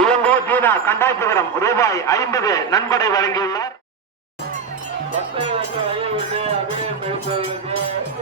இளங்கோ தீனா கண்டாசிபுரம் ரூபாய் 50 நன்கொடை வழங்கியுள்ளார்.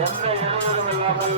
எந்த இடைவெளியும் இல்லாமல்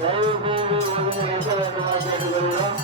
தயவு செய்து ஒதுங்கி நிற்க வேண்டுமா கேட்டுக்கொள்கிறோம்.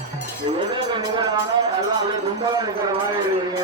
எதிர்க்க நிகழ்வான எல்லாம் கும்பலாக நிற்கிற மாதிரி இருக்கீங்க.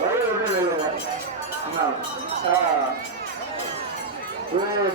வழி விட்டு நில்லுங்க.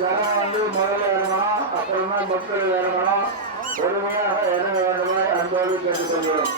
ஜனம் வந்து முதல்ல இறங்கணும், அப்புறம் தான் மக்கள் இறங்கணும். பொறுமையாக இறங்க வேண்டுமா அன்போடு கேட்டுக்கொள்கிறோம்.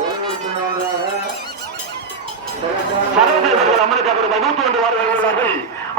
ஒருவருக்கு ஒன்றாக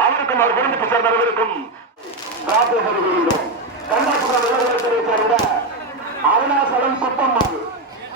அவருக்கும் அவர் குடும்பத்தை சேர்ந்தவர்களுக்கும் சேர்ந்த அருணாசலம் குப்பம்மாள்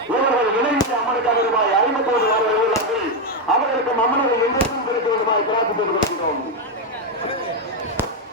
இவர்கள் இணைந்து அம்மனுக்காக ரூபாய் 50 வருகிறார்கள். அவர்களுக்கும் அம்மனை என்றும் கிடைக்க ரூபாய் பிரார்த்தி செய்து கொள்கிறோம்.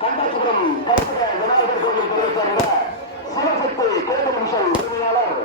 கண்டாசிபுரம் கருப்பக விநாயகர் கோவில் துறை சேர்ந்த சிவசக்தி கோயில் நிமிஷம் உரிமையாளர்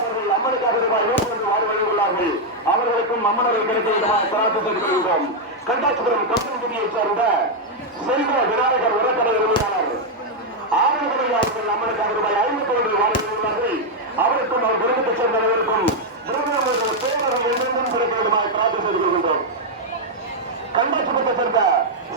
அவர்கள் அம்மனுக்காக ரூபாய் 100 வழங்கியுள்ளார்கள். அவர்களுக்கும் அம்மனர்கள் கிடைக்க விதமாக பிரார்த்தி செய்து கொள்கிறோம். கண்டாசிபுரம் கம்பெனியை சேர்ந்த செல்வ விநாயகர் உரக்கடை உரிமையாளர் ஆறுகளை அவர்கள் அம்மனுக்காக ரூபாய் 50 வழங்கியுள்ளார்கள். அவருக்கும் அவர் குடும்பத்தை சேர்ந்தவர்களுக்கும் பேரர்கள் என்றும் கிடைக்க விதமாக பிரார்த்தி செய்து கொள்கின்றோம். கண்டாசிபுரத்தை சேர்ந்த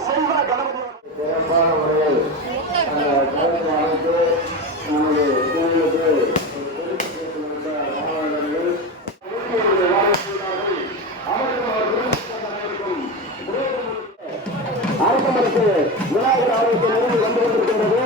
செல்வ கணபதி சிறப்பான முறையில் விநாயகர் ஆலயத்தில் இருந்து வந்து கொண்டிருக்கின்றது.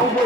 அங்கு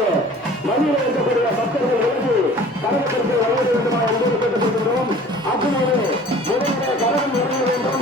வழியில் இருக்கக்கூடிய பக்தர்கள் இருந்து கரகத்திற்கு வருவது வேண்டுமா என்பது கேட்டுக்கொள்கின்றோம். அக்னியிலே முதலிலே கரகம் இறங்க வேண்டும்.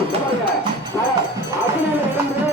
அக்னியில இருந்து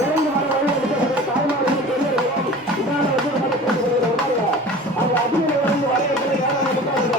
இறந்து வர வழி எடுக்கக்கூடிய தாய்மார்கள் பெரியவர்களும் இந்தான வந்து கேட்டுக்கொள்கிறோம். அந்த அக்னியில இருந்து வரையக்கூடிய யாரும் எடுக்காதுங்க.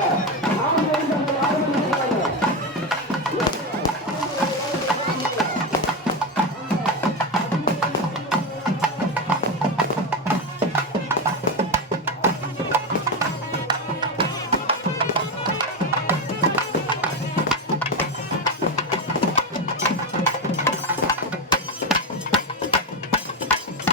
நாம் இருந்து அந்த யாரும் இருக்கிறாங்க.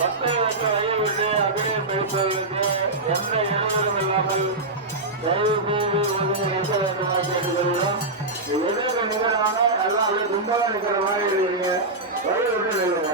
மக்களுக்கு வழிவிட்டு அப்படியே படிப்பவர்களுக்கு எந்த இடையூறும் இல்லாமல் தயவு செய்து ஒதுங்கி நிற்க வேண்டுமா கேட்டுக்கொள்கிறோம். எதிர்க்க நிகழ்வான எல்லாம் அப்படியே கும்பலா நிற்கிற மாதிரி இருக்கீங்க. வழிவிட்டு நில்லுங்க.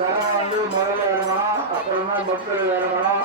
ஜனம் வந்து முதல்ல இறங்கணும், அப்புறமா மக்கள் இறங்கணும்.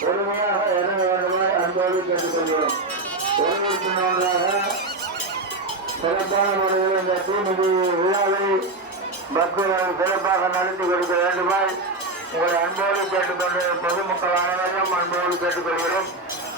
பொறுமையாக இறங்க வேண்டுமா அன்போடு கேட்டுக்கொள்கிறோம். ஒருவருக்கு ஒன்றாக சிறப்பான முறையில் இந்த தூய்மை விழாவை மக்கள் சிறப்பாக நடத்தி கொடுக்க வேண்டுமாய் உங்களை அன்போடு கேட்டுக்கொண்டு பொதுமக்கள் அனைவரும் அன்போடு கேட்டுக்கொள்கிறோம்.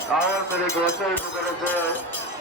காவல்துறைக்கு ஒத்துழைப்பு கொடுத்து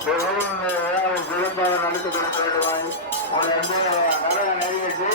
மிகவும் விழாவை சிறப்பாக நடத்தி கொடுக்க வேண்டுமாய் உங்களை அன்போடு நலனை நிறைவேற்றி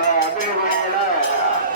அபிநய முறையில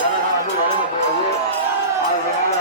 ஜனகம் வந்து வழங்க போகுது. அதனால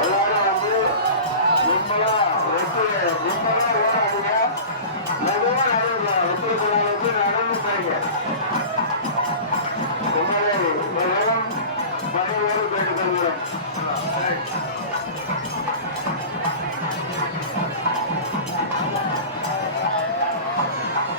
எல்லாரும் வந்து கும்பலா ஓடாதீங்க, மெதுவா நடந்து ஒத்துழைப்பு நடந்து போறீங்க. உங்களை மிகவும் பணியோடு கேட்டுக்கொள்கிறோம்.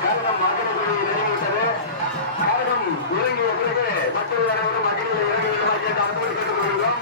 கழகம் மகளிர் நிறைவேற்றது. கழகம் இறங்கிய பிறகு மக்கள் அனைவரும் அகிலில் இறங்க வேண்டுமா கேட்டு அன்போடு கேட்டுக்கொள்கிறோம்.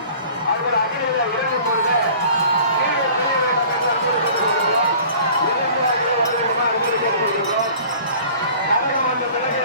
அவர்கள் அகிலில் இறங்கும் பொழுது கழகம் வந்த பிறகு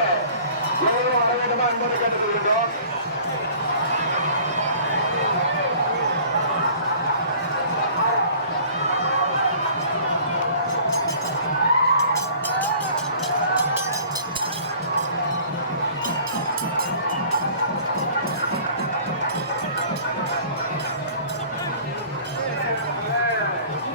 எவ்வளவு வர வேண்டுமா அன்போடு கேட்டுக்கொள்கின்றோம்.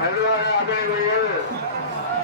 மெதுவாக அபிநயங்கள்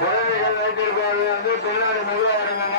குழந்தைகள் வைத்திருப்பவர்கள் வந்து பின்னாடி மெதுவாக இறங்குங்க.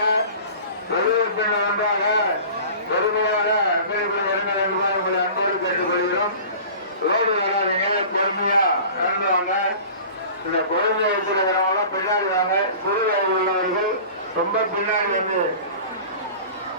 வெளியூர் பெண் ஒன்றாக பொறுமையாக அபிநயங்கள் இறங்க வேண்டுமா உங்களை அன்போடு கேட்டுக்கொள்கிறோம். ரோடு வராதிங்க, பொறுமையா இறங்குவாங்க. இந்த குழந்தை வைத்திருக்கிறவங்க பின்னாடி வாங்க. சிறு வயது உள்ளவர்கள் ரொம்ப பின்னாடி வந்து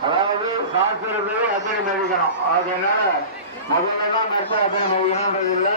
அதாவது சாஸ்திரத்தை அபிநயம் மதிக்கணும். அதனால முதல்ல தான் மெச்ச அபிநயம் மதிக்கணும்ன்றது இல்லை.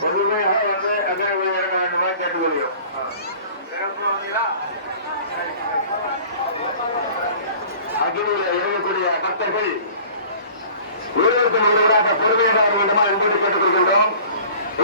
பொறுமையாக வந்து அபிநயம் இறங்க வேண்டுமா கேட்டுக்கொள்கிறோம். அகிலில் இறங்கக்கூடிய பக்தர்கள் ஊருக்கு முழுவதாக பொறுமையாக வேண்டுமா என்பதை கேட்டுக்கொள்கின்றோம்.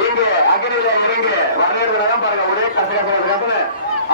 இங்கே அகிலில இறங்க வரவேற்கிறதான் பாருங்க, ஒரே கசகச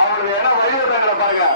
அவங்களுக்கு ஏன்னா வழிவிடுறாங்களா பாருங்க.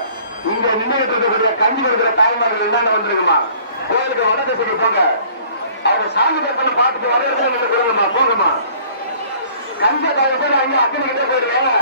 இங்க நின்று இருக்கக்கூடிய கஞ்சி இருக்கிற தாய்மார்கள் என்னென்ன வந்திருக்குமா, கோயிலுக்கு வடதிசைக்கு போங்க. அவங்க சாமி தர்ப்பணம் பார்த்துட்டு வரவேற்கிறோம்மா, போங்கம்மா. கஞ்ச காலத்துல அங்க அக்னி கிட்டே போயிடுவாங்க.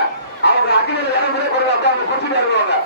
அவங்க அக்னியில இறங்குறே போடுவாங்க, அப்படி அவங்க குடிச்சுட்டு இறங்குவாங்க.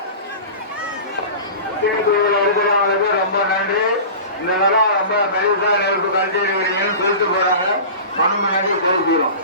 இருக்கிறவங்களுக்கு ரொம்ப நன்றி. இந்த நேரம் ரொம்ப மெலிசா நெருப்பு கழிச்சு இருக்கிறீங்கன்னு சொல்லிட்டு போறாங்க. மனம் நன்றி தெரிவிக்கிறோம்.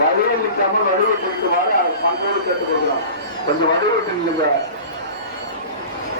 வழியை நிற்காம வடிவெட்டுமாறு மக்களோடு கேட்டுக் கொள்கிறோம். கொஞ்சம் வடிவெட்டு இல்லைங்க,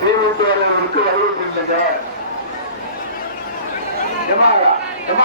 தீவிட்டு வரவர்களுக்கு வடிவெட்டு இல்லைங்க.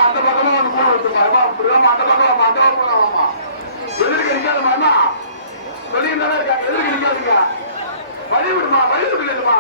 அந்த பக்கமா வந்து கூட விட்டுமா, அந்த பக்கம் அந்த பக்கம் எதிர்க்க நிக்காதுமா, சொல்லியிருந்தானே இருக்காங்க. எதிர்க்க நிக்காதுங்க, வழி விடுமா, வழி விடுமா,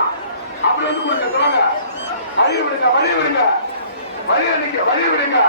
அப்படி வந்து கொடுங்க சொல்லுவாங்க. வழி விடுங்க, வழி விடுங்க, வழியை நிக்க, வழி விடுங்க.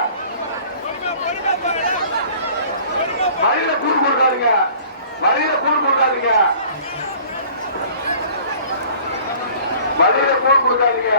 வழியில கூடு கொடுக்காதீங்க, வழியில கூடு கொடுக்காதீங்க, வழியில கூடு கொடுக்காதீங்க.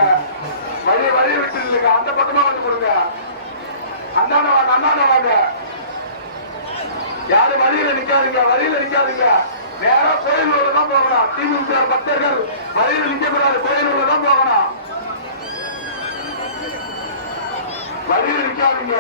வழி விட்டு இல்லைங்க, அந்த பக்கமா வந்து கொடுங்க. அந்தாண்ட வாங்க, அந்தாண்ட வாங்க. யாரும் வழியில நிக்காதீங்க, வழியில நிக்காதீங்க. நேரா கோயில் உள்ள தான் போகணும். திமுக பக்தர்கள் வழியில நிக்க கூடாது, கோயில் உள்ள தான் போகணும். வழியில நிக்காதீங்க.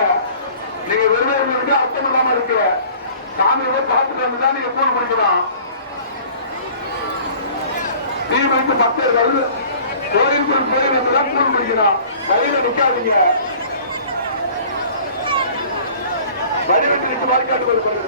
நீங்க வெறும் அர்த்தம் இல்லாம இருக்கு. சாமி போய் பார்த்துட்டு வந்துதான் நீங்க பூல் குடிக்கலாம். திமுக பக்தர்கள் கோயிலுக்குள் போய் வந்துதான் பூல் குடிக்கலாம். வழியில நிக்காதீங்க, வழிவிட்டு நிற்க வாழ்க்காட்டு கொடுப்பது.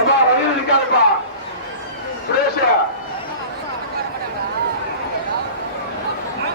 ஏமா வழியில் நிக்காதுப்பா சுரேஷ,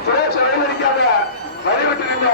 சுரேஷ வழியில் நிக்காத, வழிவிட்டு நில்ல.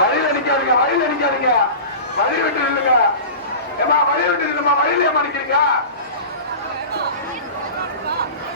வழியில நிக்காதீங்க, வழியில நிக்காதீங்க, வழி விட்டு நில்லுங்க. ஏமா வழி விட்டு நில்லுமா, வழியில ஏமா நிக்கிறீங்க?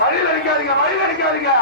வழியில நிக்காதீங்க, வழியில நிக்காதீங்க.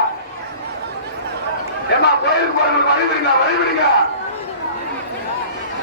ஏமா கோயிலுக்கு போறவங்களுக்கு வழி விடுங்க, வழி விடுங்க,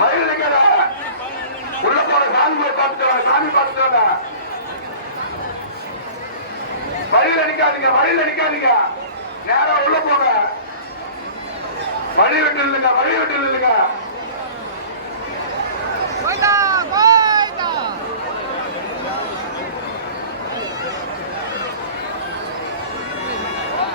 வழியில் நிக்காத. சாமி போய் பார்த்துட்டு வாங்க, சாமி பார்த்துட்டு வாங்க. வழியில் நிக்காதீங்க, வழியில் நிக்காதீங்க, நேரா உள்ள போங்க. வழி விட்டு இல்லைங்க, வழி விட்டு இல்லைங்க.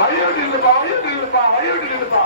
வழி விட்டு இல்லப்பா, வழி விட்டு இல்லப்பா, வழி விட்டு இல்லப்பா.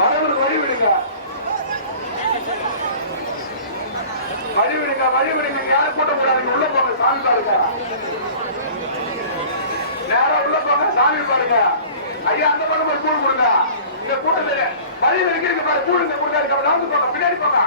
வரவருக்கு வழி விடுங்க, வழி விடுங்க, வழி விடுங்க. யாரும் கூட்டம் போடாதீங்க, உள்ள போங்க, சாமி பாருங்க. நேரம் உள்ள போங்க, சாமி பாருங்க. ஐயா அந்த பக்கம் ஒரு கூழ் கொடுங்க. இந்த கூட்டத்தில் வழி விடுங்க பாரு, கூழ் இந்த கொடுக்காரு. நடந்து போங்க, பின்னாடி போங்க,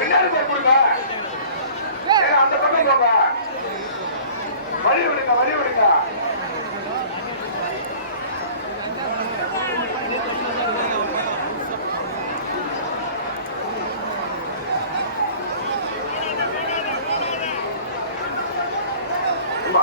பின்னாடி போய் கொடுங்க. அந்த பக்கம் போங்க, வழி விடுங்க, வழி விடுங்க.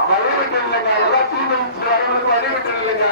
வழிவிட்டு இல்லைங்க, எல்லாம் தீவிர வழிவிட்டு இல்லைங்க,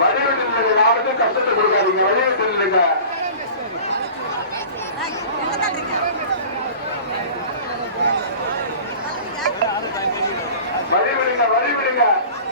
வழிவிட்டு இல்லைங்க. யாருக்கும் கஷ்டத்தை கொடுக்காதீங்க, வழிவிட்டு இல்லைங்க. வழிவிடுங்க, வழிவிடுங்க.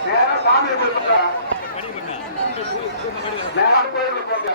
நேரம் சாமியை கொடுத்துங்க, நேரம் கோயிலுக்கு போங்க.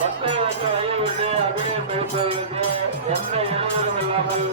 பக்தை வந்து வழியை விட்டு அபிநயம் பெருப்பவர்களுக்கு எந்த இடைவெளியும் இல்லாமல்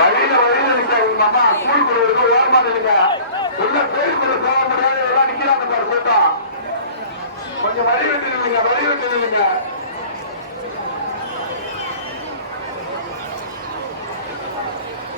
வழியில நிக்க உங்க அம்மா ஸ்கூல் கொடுக்க ஓரமா நிற்க உள்ள பேர் கூட போக முடியாது. எல்லாம் நிக்கிறாங்க பாரு கூட்டம். கொஞ்சம் வழி விட்டு இல்லைங்க, வழி விட்டு இல்லைங்க.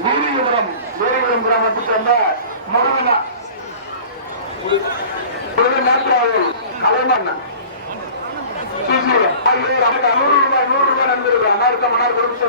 வீரபுரம் கிராமத்தை சேர்ந்த முருகன் கலைமன் 100 ரூபாய் நன்றிருக்கு. அன்னாருக்கு மன்னார் குடும்பத்தை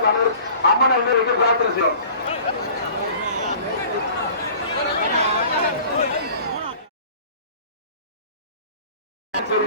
அம்மன் என்று பிரார்த்தனை செய்யும்.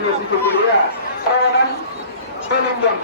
வசிக்கக்கூடிய சரவணன் சிவலிங்கம்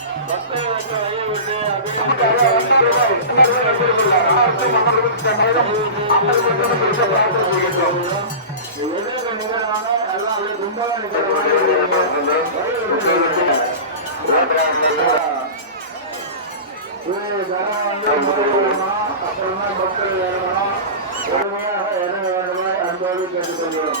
அன்போடு கேட்டுக்கொள்கிறோம்.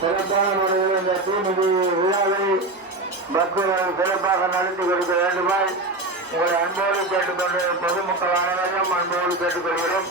சிறப்பான முறையில் இந்த தூய்மை விழாவை பக்தர்கள் சிறப்பாக நடத்தி கொடுக்க வேண்டுமாய் உங்களை அன்போடு கேட்டுக்கொண்டு பொதுமக்கள் அனைவரும் அன்போடு கேட்டுக்கொள்கிறோம்.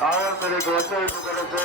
காவல்துறைக்கு ஒத்துழைப்பு கொடுத்து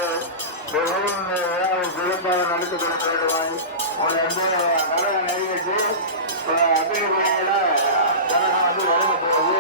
மிகவும் விழாவை சிறப்பாக நடத்தி கொடுக்க வேண்டுமாய் உங்களை அன்போடு நகர நிறைவேற்றி அபிநயில ஜனகம் வந்து வழங்க போகுது.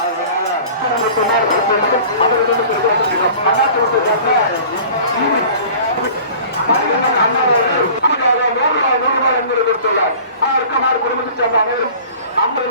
அதனால குடும்பத்தை சேர்ந்த அனைவரும் 50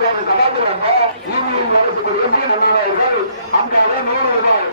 பேருக்கு சகாத்திராங்க. யூனியன் அரசுக்கு நன்மையாளர்கள் 50 100 ரூபாய்.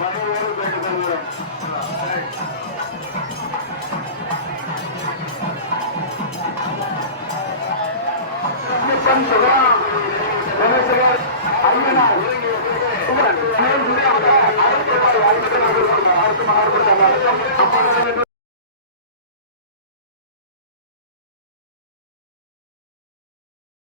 பணியோடு கேட்டுக்கொள்கிறோம்.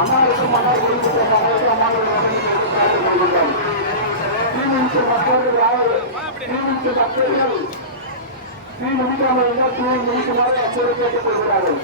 அண்ணாவுக்கும் மன்னார் எச்சரிக்கைப்படுகிறார்கள்.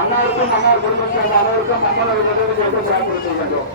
அண்ணாவுக்கும் மன்னார் குடும்பம் சேர்ந்த அனைவருக்கும் அம்மன் பிரார்த்தனை செய்கின்றோம்.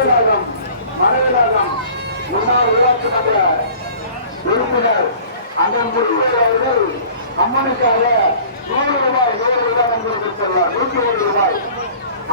மனவிலாகம் முன்னாள் ஊராட்சி மன்ற உறுப்பினர் அண்ணன் முருகன் அவர்கள் அம்மனுக்காக 100 ரூபாய் நன்கொடை கொடுத்துள்ளார். 101 ரூபாய்.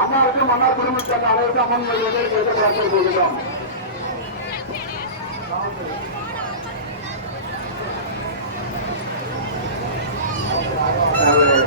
அம்மாவுக்கும் அண்ணா குடும்பத்தின் அனைத்து அம்மன் வழியை கேட்டு பிரார்த்தனை செய்கிறோம்.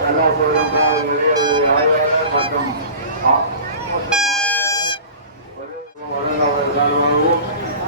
கல்லாபுரம் மற்றும் சார்பாகவும்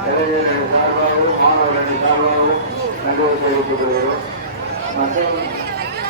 இளைஞரணி சார்பாகவும் மாணவரணி சார்பாகவும் நன்றி தெரிவித்துக் கொள்கிறோம். மற்றும்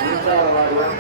மின்சார வாரியம்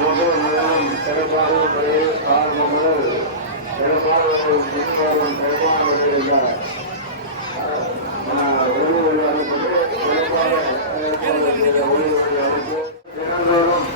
மிகவும் சிறப்பாக ஆரம்பம் முதல் சிறப்பாக மின்சாரம் சிறப்பான முறையில் ஒளிவொலி அமைப்பது சிறப்பாக ஒளிவொலி அமைப்பு தினந்தோறும்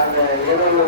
அந்த இரவு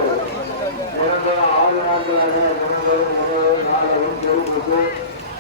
நிரந்தரம் 6 நாட்களாக தினந்தோறும் 3 நாளும் திருப்பத்து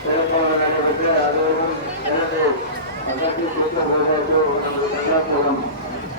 சிறப்பாக நடைபெற்று அதுவும் எனது அகற்றி சுத்த போராட்டு நமது கல்லாபுரம்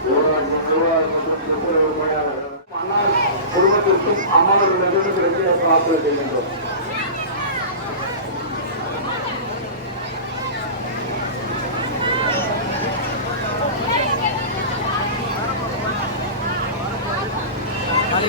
நிர்வாகம் மற்றும் துப்புரவு பணியாளர்கள் அண்ணா குடும்பத்திற்கும் அம்மாவர்களிடம் கிடைக்க பிரார்த்தனை செய்கின்றோம்.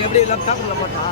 எப்படி லேப்டாப்ல போட்டா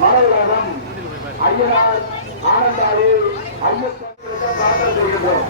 மனவிலாகம் ஐயனார் ஆனந்தாரி ஐயப்பன் பிரார்த்தனை செய்கின்றோம்.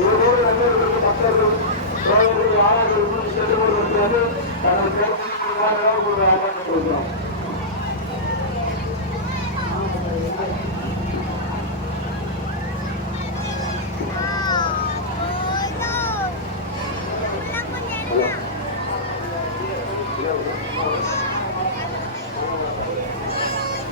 இதுபோல நண்பர்களுக்கு மற்றவர்கள் ஆனந்தர்கள் செல்லும்போது தனது